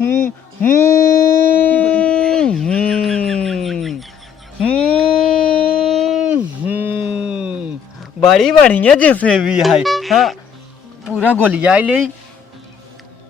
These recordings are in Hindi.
हम्म, हम्म, बड़ी बढ़िया जैसे भी है। हाँ पूरा गोलिया ले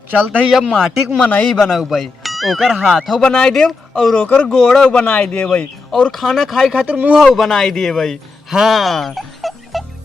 चलते ही अब माटी के मनाई बनाऊ भाई, ओकर हाथों बनाई देव और ओकर गोड़ो बनाई दे भाई, और खाना खाए खातिर मुँह बनाई दिए भाई। हाँ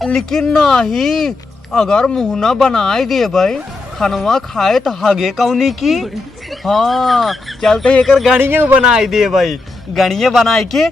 लेकिन नहीं, अगर मुँह ना बनाई दे भाई खानवा खाए तो हगे कौनी की। हाँ चलते ही एकर गणिया बनाई दे भाई, गणिया बनाई के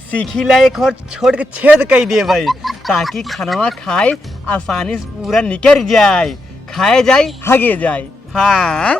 सीखी ला एक और छोड़ के छेद कर दे भाई, ताकि खानवा खाए आसानी से पूरा निकल जाए, खाए जाए हगे जाए। हाँ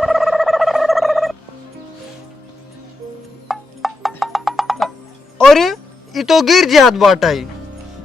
अरे ये तो गिर जात बाटाई,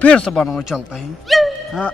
फिर से बनाओ चलता है। हाँ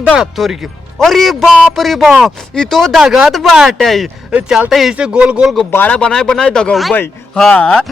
दांत तोरी के, अरे बाप रे बाप ये तो दगत बाटाई, चलता है इसे गोल गोल गुब्बारा बनाए बनाए दगाऊ भाई। हाँ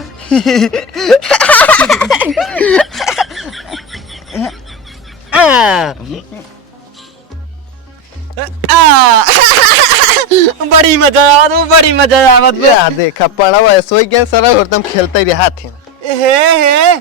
बड़ी मजा आवत, बड़ी मजा आवत। देखा पड़ा ऐसो ही गया सारा हरदम खेलते ही रहा थे। हे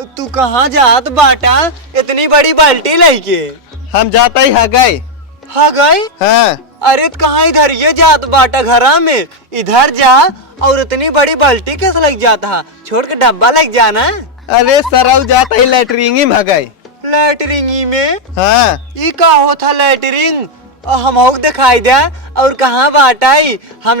तू कहाँ जात बाटा इतनी बड़ी बाल्टी लेके? हम जाता ही हा गए। हाँ गई? हाँ अरे कहाँ इधर ये जात बाटा घरा में, इधर जा और इतनी बड़ी बाल्टी कैसे लग जाता, छोड़ के डब्बा लग जाना। अरे सराउ जाता ही लैटरिंग में गए। लैटरिंग में? हाँ ये का होता लैटरिंग? हम दिखाई दे और कहाँ बाटाई, हम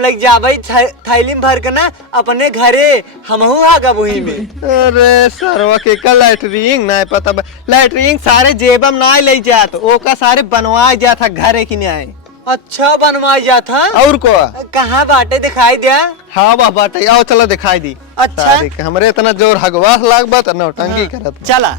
लग जाबई थैली में भर के ना अपने घरे, हमहू आगा वही में। अरे सरवा के का लैटरिंग नहीं पता, लैटरिंग सारे जेबम ना ले जात, ओका सारे बनवाए जाता घरे की नहीं आए। अच्छा बनवाई जाता और को कहाँ बाटे दिखाई दे? हाँ वाह बाटे आओ चलो दिखाई दी। अच्छा हमरे इतना जोर हगवास लाग बात नौटंकी करत। चला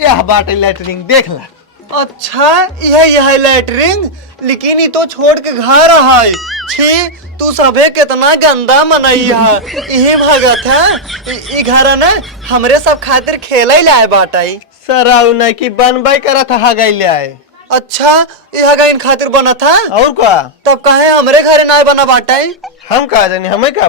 यह बाटे लैटरिंग देख ला। अच्छा यह लैटरिंग, लेकिन ये तो छोड़ के घर है। छी तू सभे कितना गंदा मनई है, यही भगत है ये घर ना हमरे सब खातिर खेले लाए बाटाई। सराउ नहीं की बनबाई करा था हा गई ले आए। अच्छा यह इन खातिर बना था और क्या? तब कहे हमरे घरे ना बना बाटाई? हम कहा जानी, हमें क्या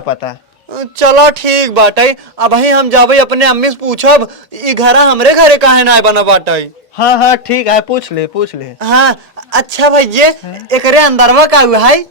पता। चलो ठीक बाटाई, अब ही हम जाबे अपने अम्मी से पूछब ये घरा हमरे घरे काहे ना बना बाटाई। हाँ हाँ ठीक है, पूछ ले पूछ ले। हाँ अच्छा भैया एकरे अंदरवा का हुआ है?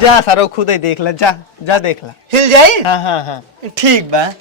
जा सरो खुद ही देख ले, जा जा देख ला। हिल जाई? हाँ हाँ हाँ ठीक बा।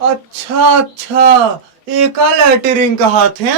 अच्छा अच्छा एका लैटरिंग कहा थे।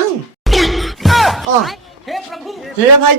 हे भाई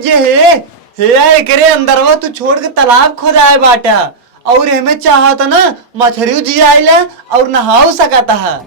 हे एकरे अंदरवा तू छोड़ के तालाब खोदाए बाटा, और हमें चाहत ना मछरी जी आइले और नहाओ सकता है।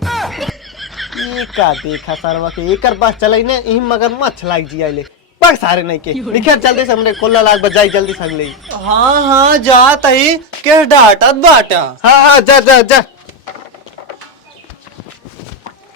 ये का देखा सरवा के एकर पास चले ने ई मगर मछ लाग जी आइले पग सारे नहीं के लिखे जल्दी से हमरे कोल्ला लाग बजाई जल्दी से ले। हाँ हाँ जात ही के डांटत बाटा। हाँ हाँ जा जा जा।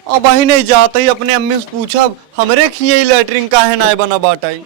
अब ही नहीं जाता ही अपने अम्मी से पूछब हमरे खिए लैटरिंग काहे ना बना बाटाई।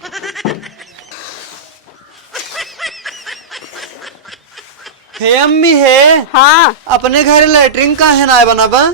हे अम्मी है, हाँ अपने घर लैटरिंग काहे ना बना बा?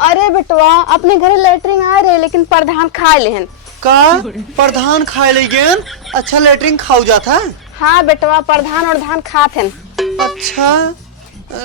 अरे बेटवा अपने घरे लैटरिन आ रहे लेकिन प्रधान खा लेहन। का प्रधान खाए ले गेन? अच्छा लैटरिंग खाऊ जाता? हाँ बेटवा प्रधान और धान खाथेन। अच्छा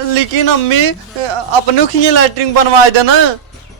लेकिन अम्मी अपने खिए लैटरिंग बनवाए देना।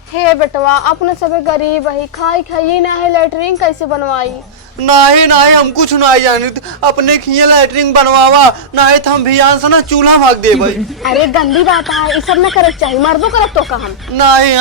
हे बेटवा अपने सबे गरीब है, खाई खाई ना है लैटरिन कैसे बनवाई? नहीं नहीं हम कुछ नहीं जानी, अपने खिए लैटरिंग बनवावा, नहीं तो हम भियान से ना चूल्हा भाग दे भाई। अरे गंदी बात है, ये सब ना करे चाहिए, मर्दों करब तो का हम नहीं।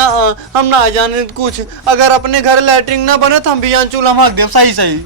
हम ना जाने कुछ, अगर अपने घर लैटरिंग ना बने तो हम भियान चूल्हा भाग दे। सही सही।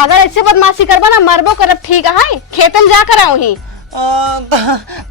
अगर ऐसे बदमाशी करबा ना मरबो करब, ठीक है खेतन जा कर वही।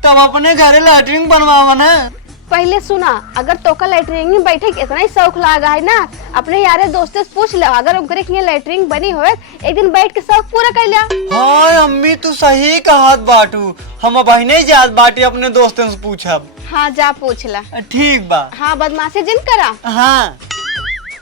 तब अपने घर लैटरिंग बनवावा ना। पहले सुना, अगर तोका लैटरिन में बैठे के इतना ही शौक लागा है ना, अपने यारे दोस्तों से पूछ ले, अगर उनके लिए लैटरिन बनी हो एक दिन बैठ के शौक पूरा कर लिया। हाँ अम्मी तू सही कहत बाटू, हम अब नहीं जात बाटी अपने दोस्तों से पूछब। हाँ जा पूछ ला। ठीक बा। हाँ बदमाशी जिन करा। हाँ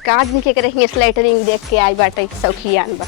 काज निके करे लैटरिन देख के आई बाटे शौकियान बा।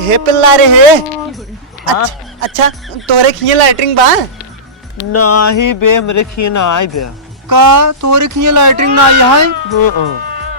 हे पिल्ला रे हे। अच्छा तोरे खिए लैटरिंग बा? नहीं बे मेरे खिए ना आई बे। का तोरे खिए लैट्रिन ना आई है?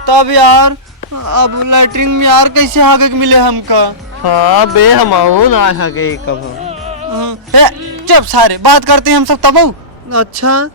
तब यार अब लैट्रिन में यार कैसे आगे मिले हमका? हाँ बे हम आओ ना आगे कब। चुप सारे बात करते हैं हम सब तब। अच्छा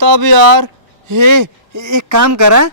तब यार हे एक काम करा,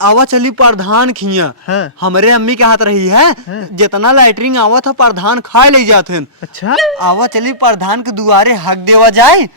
आवा चली प्रधान खिया। हाँ। हमारे अम्मी के हाथ रही है, जितना लैट्रिन आवा था प्रधान खाए ले जाते। अच्छा आवा चली प्रधान के दुआरे हक देवा जाए,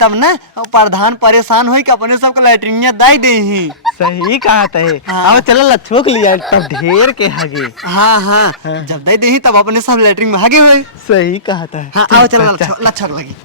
तब ना प्रधान परेशान हो कि अपने सबके लैट्रिन दाई दे ही। सही कहा था। हाँ। अब चलो लच्छोक लिया तब ढेर के हगे। हाँ हाँ जब दाई दे ही तब अपने सब लैट्रिन में हगे हुए। सही कहा था। हाँ आओ चलो लच्छक लगी।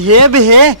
ये भी है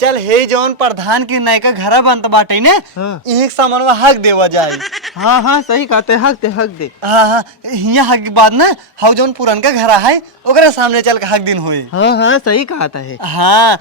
चल हे जौन प्रधान के नयका घरा बनत बाटे ने, हाँ। एक सामान हक देवा जाए। हाँ हाँ सही कहते हक दे। हाँ हाँ हिया हक के बाद ना हाउ जौन पुरनका घरा है ओकरे सामने चल के हक दिन होए। हाँ हाँ सही कहा था। हाँ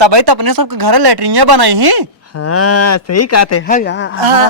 तब अपने सबके घर लैट्रिन बनाई ही। हाँ सही कहते हग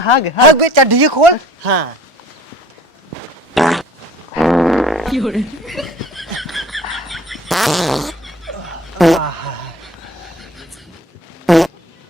हग हक बे चड्ढी खोल। हाँ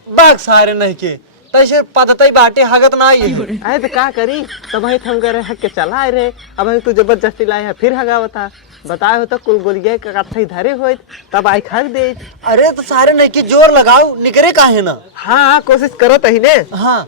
बाग सारे नहीं के तैसे पदतई बाटे हगत ना आई। आए तो क्या करी तब ही थम करे हक के चला आए रहे। अब तू जबरदस्ती लाए है फिर हगावता बताए हो तो कुल गोलिया के कट्ठा धरे हो तब आई खा दे। अरे तो सारे नहीं के जोर लगाओ निकरे काहे ना। हाँ कोशिश करो तही ने। हाँ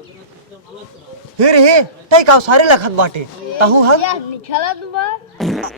फिर हे तई का सारे लखत बाटे तहु हग।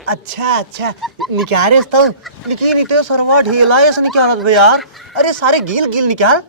अच्छा निकारे तो निकी नहीं तो सरवा ढेला ऐसे निकालत बे यार। अरे सारे गिल निकाल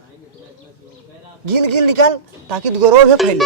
गिल निकाल ताकि गौरव है फैले।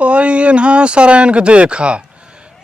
ओए इन्हा सरेन के देखा,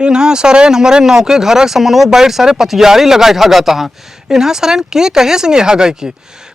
इन्हा सरेन हमारे नौके घर समनवा बैठ सारे पतियारी लगाए खागता है। इन्हा सरेन के कहे संगे हा गई की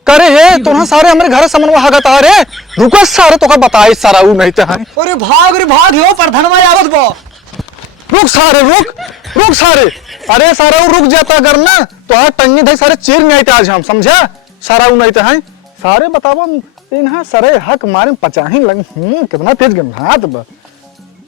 करे हे तो सारे हमारे घर समनवा हागता रे। रुको सारे तो का बताई सारा उ नहीं तो है। अरे भाग हो प्रधानवा आवत बा। रुक सारे अरे सारा उ रुक जाता अगर ना तो हां टंगी धई सारे चीर नहीं आते आज हम समझा। सारा उ नहीं तो है सारे बतावा इन्हा सरे हक मारे पचाही लग कितना तेज गन हाथ बा।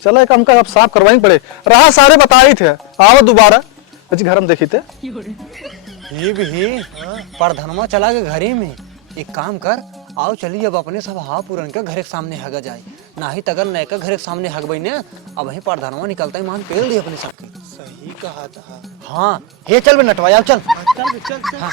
चलो एक काम का अब साफ करवाई पड़े रहा सारे बताई थे आओ दोबारा अच्छी घर में देखी थे। ये भी प्रधानवा चला के घरे में एक काम कर आओ चलिए अब अपने सब हाँ पुरन के घर के सामने हगा जाए ना ही तगर नए का घर के सामने हगबई ने अब वही प्रधानवा निकलता ही मान पेल दी अपने सबके। सही कहा था। हाँ हे चल बे नटवा चल। हाँ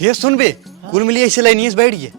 ये सुन बे कुल मिलिए ऐसे लाइनिए से बैठिए।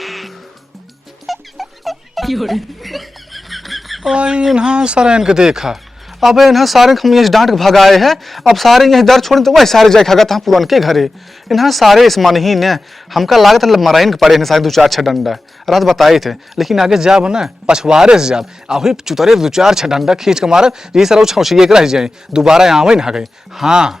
इन्हा सारे इनके देखा अब इन्हा सारे हम ये डांट के भगाए हैं। अब सारे यही दर छोड़ तो वही सारे जाए खागा था पुरान के घरे। इन्हा सारे इस मन ही ने हमका लागत मराइन के पड़े सारे 2-4 डंडा रात बताए थे लेकिन आगे जाब ना पछवारे से जाब अभी चुतरे 2-4 डंडा खींच के मारब ये सर छौछी एक रह जाए दोबारा आवे ना गई। हाँ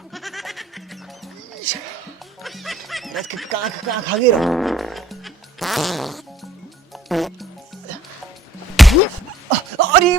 अरे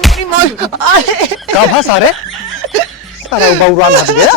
कब सारे सारा बउरान हट गया।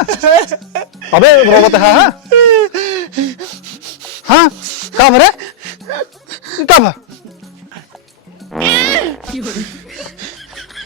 अबे रोबत है हाँ कब रे कब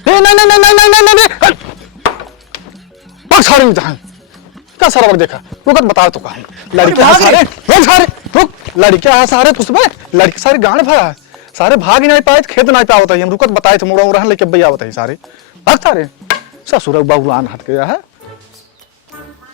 नहीं सारे क्या सारा बार देखा रुक बता तो कहा लड़के सारे रुक सारे रुक लड़के सारे तुझमें लड़के सारे गांड भरा सारे भाग नहीं पाए खेत नहीं पाया होता हम रुकत बताए थे मुड़ा उड़ान लेके भैया बताइए सारे भाग सारे ससुर बहुरान हट गया है।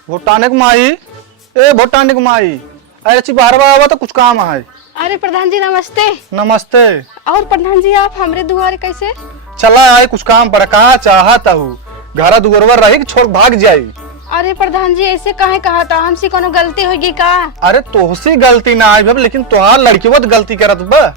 भोटाने को माई ए भोटाने को माई अरे बाहर आवा तो कुछ काम है। अरे प्रधान जी नमस्ते। नमस्ते। और प्रधान जी आप हमरे दुआरे कैसे चला आए कुछ काम पर कहाँ चाहता हूँ घरा दुगरवर रही छोड़ भाग जाई। अरे प्रधान जी ऐसे काहे कहा था हमसे कोनो गलती होगी का। अरे तोहसी गलती ना आई लेकिन तोहार लड़की वो गलती करत बा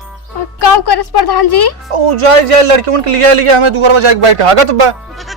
का करस प्रधान जी ओ जाए लड़कियों के लिए हमें दुगरवा जाके बैठ हागत बा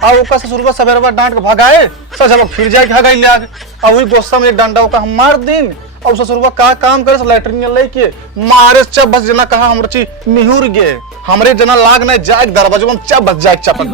आ ओका ससुरवा सवेरवा डांट के भगाए सजब फिर जाके हागा ले आ आ वही गोस्सा में एक डंडा ओका हम मार दिन और ससुरवा का काम करे लैट्रिन लेके मारे चब बस जना कहा हमर ची निहुर गे हमरे जना लाग ना जाए दरवाजे में चब बस जाए चपक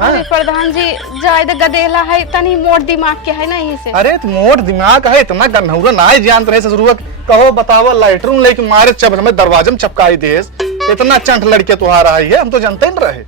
अरे प्रधान जी जायद गदेला है तनी मोट दिमाग के है ना यही से। अरे तो मोट दिमाग है इतना गन्हौरा ना है जानत रहे ससुरुआ कहो बतावा लाइटरूम लेके मारे चब में दरवाजे में चपकाई देस इतना चंट लड़के तुहारा है हम तो जानते ही रहे।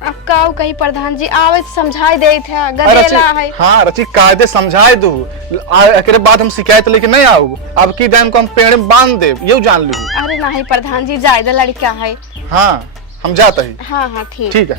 अब काऊ कही प्रधान जी आवे समझाई दे थे गदेला है। हाँ रची कायदे समझाए दू एकरे बाद हम शिकायत लेके नहीं आऊ अब की दिन को हम पेड़ में बांध दे ये जान लू। अरे नहीं प्रधान जी जायद लड़का है। हाँ हम जाते ही। हाँ हाँ ठीक ठीक है।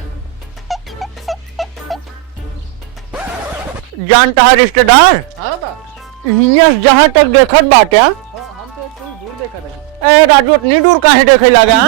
जानता है रिश्तेदार हियां जहाँ तक देखत बाटे ए राजू इतनी दूर काहे देखे लगा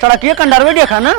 सड़क के कंडर में देखा ना।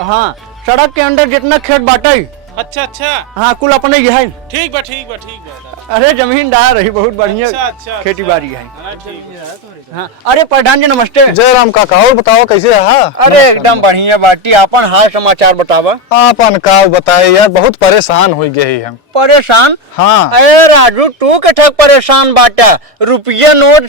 हाँ सड़क के अंदर जितना खेत बाटे अच्छा अच्छा हाँ कुल अपने ही है। ठीक बा ठीक बा ठीक बा। अरे जमीनदार रही बहुत बढ़िया अच्छा खेती बाड़ी है। हाँ, ठीक है। हाँ अरे प्रधान जी नमस्ते। जय राम काका और बताओ कैसे है। अरे एकदम बढ़िया बाटी अपन हाल समाचार बतावा। आपन का बताए यार बहुत परेशान हो गए हम। परेशान हाँ अरे राजू तू के ठक परेशान बाटा रुपया नोट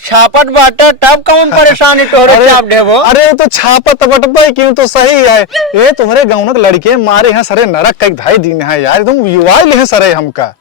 छापत बाटा तब कौन परेशानी तोहरे छाप देबो। अरे तो छापत बटबई क्यों तो सही है ये तुम्हारे गाँव के लड़के मारे हैं सरे नरक कई ढाई दिन है यार एकदम युवा ले सरे हमका।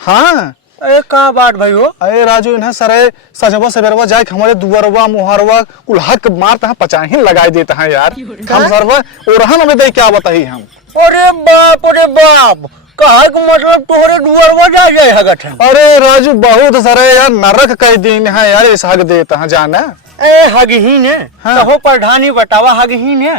हाँ अरे का बात भाई हो। अरे राजू इन्हें सरे सजवा सवेरवा जाए हमारे दुआरवा मुहरवा कुल हक मारते हैं पचाही लगा देते हैं यार हम सरवा और में दे क्या बताई हम। अरे बाप कहा मतलब तोहरे दुआरवा जाए हगत है। अरे राजू बहुत सरे यार नरक कई दिन है यार इस हक देते हैं जाना। ए हगहीन है कहो प्रधानी बतावा हगहीन है।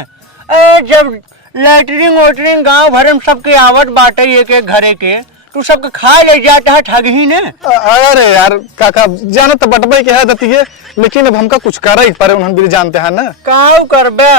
ए जब लैटरिंग वोटरिंग गांव भर में सबके आवत बाटे एक एक घरे के तू सबके खा ले जाता है ठगहीन है। अरे यार काका जानत बटबई के है दतिये लेकिन अब हमका कुछ करे पर उन्होंने भी जानते हैं ना। काऊ करबे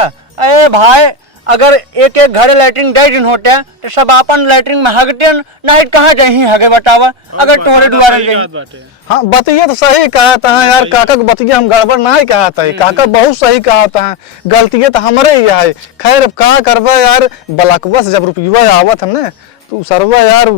ए भाई अगर एक एक घर लैटरिन दे दिन होते तो सब अपन लैटरिन में हगते नहीं कहाँ जाही हगे बतावा अगर तोहरे द्वारा जाही। हाँ बतिया तो सही कहा था यार काका को बतिया हम गड़बड़ नहीं कहा था काका बहुत सही कहा था गलतियाँ तो हमारे ही है। खैर अब का करबा यार बलकवा से जब रुपया आवत हम ने तू सरवा यार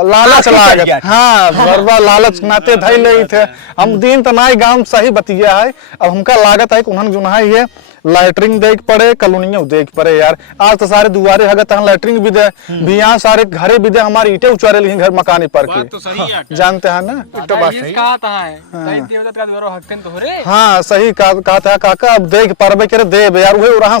लालच लागत। हाँ सरवा लालच नाते धई ले थे हम दिन तो नहीं गांव सही बतिया है अब हमका लागत है कि उन्होंने जो है ये लैटरिंग देख पड़े कॉलोनिया देख पड़े यार आज तो सारे दुआरे हगत लैटरिंग भी दे भी यहाँ सारे घरे भी दे हमारे ईटे उचारे लिए घर मकाने पर के तो सही है जानते हैं ना। तो बात सही कहा था है कहीं देवदत्त का द्वारा हकन तो रे। हाँ सही कहा था काका अब देख परबे करे देव यार वही वहाँ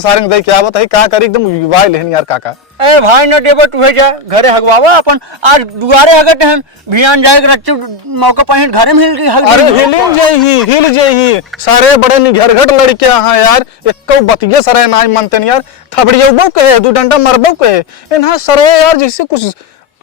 सारे देख क्या बता का करी एकदम विवाह लेन यार काका। ए भाई न देबो तू जा घरे हगवावा अपन आज दुआरे हगत हैं भियान जाए रच्चू मौका पर घरे में हिल हग। अरे हिल जाही सारे बड़े निघर घट लड़के हाँ यार एक बतिये सरे नाई मनते यार थबड़ियो कहे दू डंडा मरबो कहे इन्हा सरे यार जैसे कुछ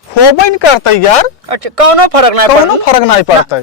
होबे नहीं करता यार। अच्छा कौनो फर्क नहीं पड़ता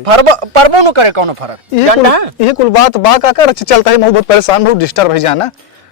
परबो न करे कौनो फर्क ये कुल बात बा काका चलता है बहुत परेशान बहुत डिस्टर्ब हो जाना।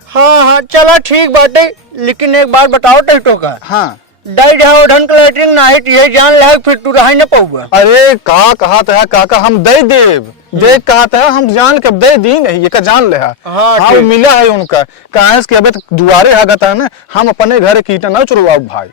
हाँ चला ठीक बात है लेकिन एक बात बताओ टेटो का। हाँ डाई जाओ ढंग का लैटरिंग ना है ये जान ले फिर तू रह न पाऊगा। अरे का कहा था काका हम दे देव देख कहा था हम जान के दे दी नहीं ये का जान ले। हाँ मिला है उनका कहा के अब दुआरे हगता है ना हम अपने घर कीटा न चुरवाओ भाई।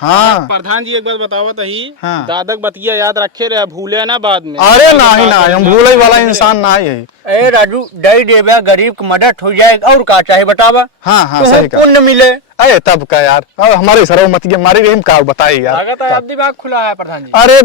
हाँ प्रधान जी एक बात बतावा ही हाँ। दादक बतिया याद रखे रहे भूले ना बाद में। अरे नहीं हम भूले वाला इंसान नहीं है। ए राजू दई देवे गरीब की मदद हो जाए और का चाहे बतावा। हाँ सही कहा पुण्य मिले। अरे तब का यार अब हमारे सरवमती हमारी रहीम का बताई यार दिमाग खुला है प्रधान जी। अरे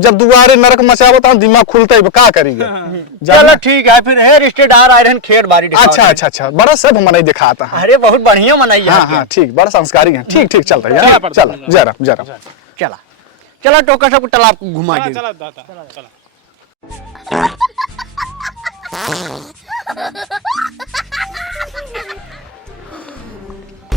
जब दुआरे नरक मचावता दिमाग खुलता है का करेगा। चलो ठीक है फिर है रिश्तेदार आए रहन खेत बाड़ी। अच्छा बड़ा सब मनाई दिखाता है। अरे बहुत बढ़िया मनाई। हाँ ठीक बड़ा संस्कारी है ठीक चलता है यार चल जरा चला चला टोका सब तालाब घुमा दे। चला दादा चला।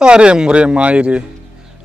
अरे मुरे माई रे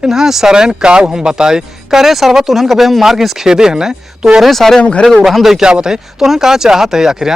इन्हा सरैन काव हम बताए करे सरवा तुहन कभी हम मार के खेदे है ना तो और सारे हम घरे उड़हन दे क्या बताए तो उन्हें का चाहत है आखिर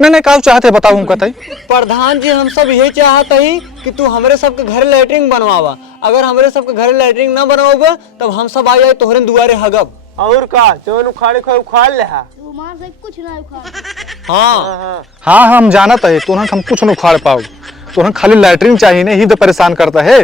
नहीं काव चाहते बताओ हम कहते प्रधान जी हम सब यही चाहते ही कि तू हमारे सबके घर लैटरिंग बनवावा अगर हमारे सबके घर लैटरिंग ना बनवाओगे तब हम सब आ जाए तोहरे दुआरे हगब और का चोन उखाड़े उखाड़ ले। कुछ ना उखाड़। हाँ हम जानत है तुहन हम कुछ नहीं उखाड़ पाओ तुहन खाली लैटरिन चाहिए नहीं ही तो परेशान करता है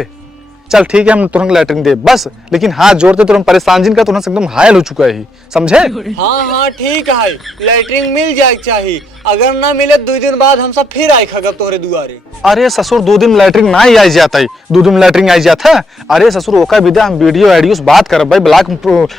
चल ठीक है हम तुरंत लैटरिन दे बस, लेकिन हाथ जोड़ते तुरंत परेशान जिनका तुरंत एकदम हायल हो चुका है, समझे? हाँ हाँ ठीक है, लैटरिन मिल जाए चाहिए। अगर ना मिले 2 दिन बाद हम सब फिर आए खगब तोहरे दुआरे। अरे ससुर 2 दिन में लैटरिन ना ही आई जाता है, 2 दिन में लैटरिन आई जाता है। अरे ससुर ओका विदा हम वीडियो एडियो से बात कर भाई, ब्लॉक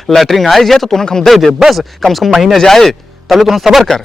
लैटरिन आई जाए तो तुरंत हम दे दे बस, कम से कम महीने जाए तब ले तुरंत सबर कर।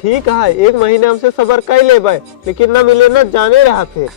ठीक है 1 महीने हमसे सबर कर ले भाई, लेकिन ना मिले ना जाने रहा फिर।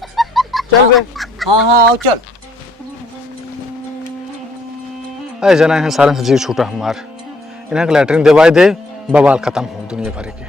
चल बे। हाँ हाँ आओ चल। अरे जना है सारे से जीव छूटा हमार, इन्हें लैटरिन दवाई दे, बवाल खत्म हो दुनिया भर के।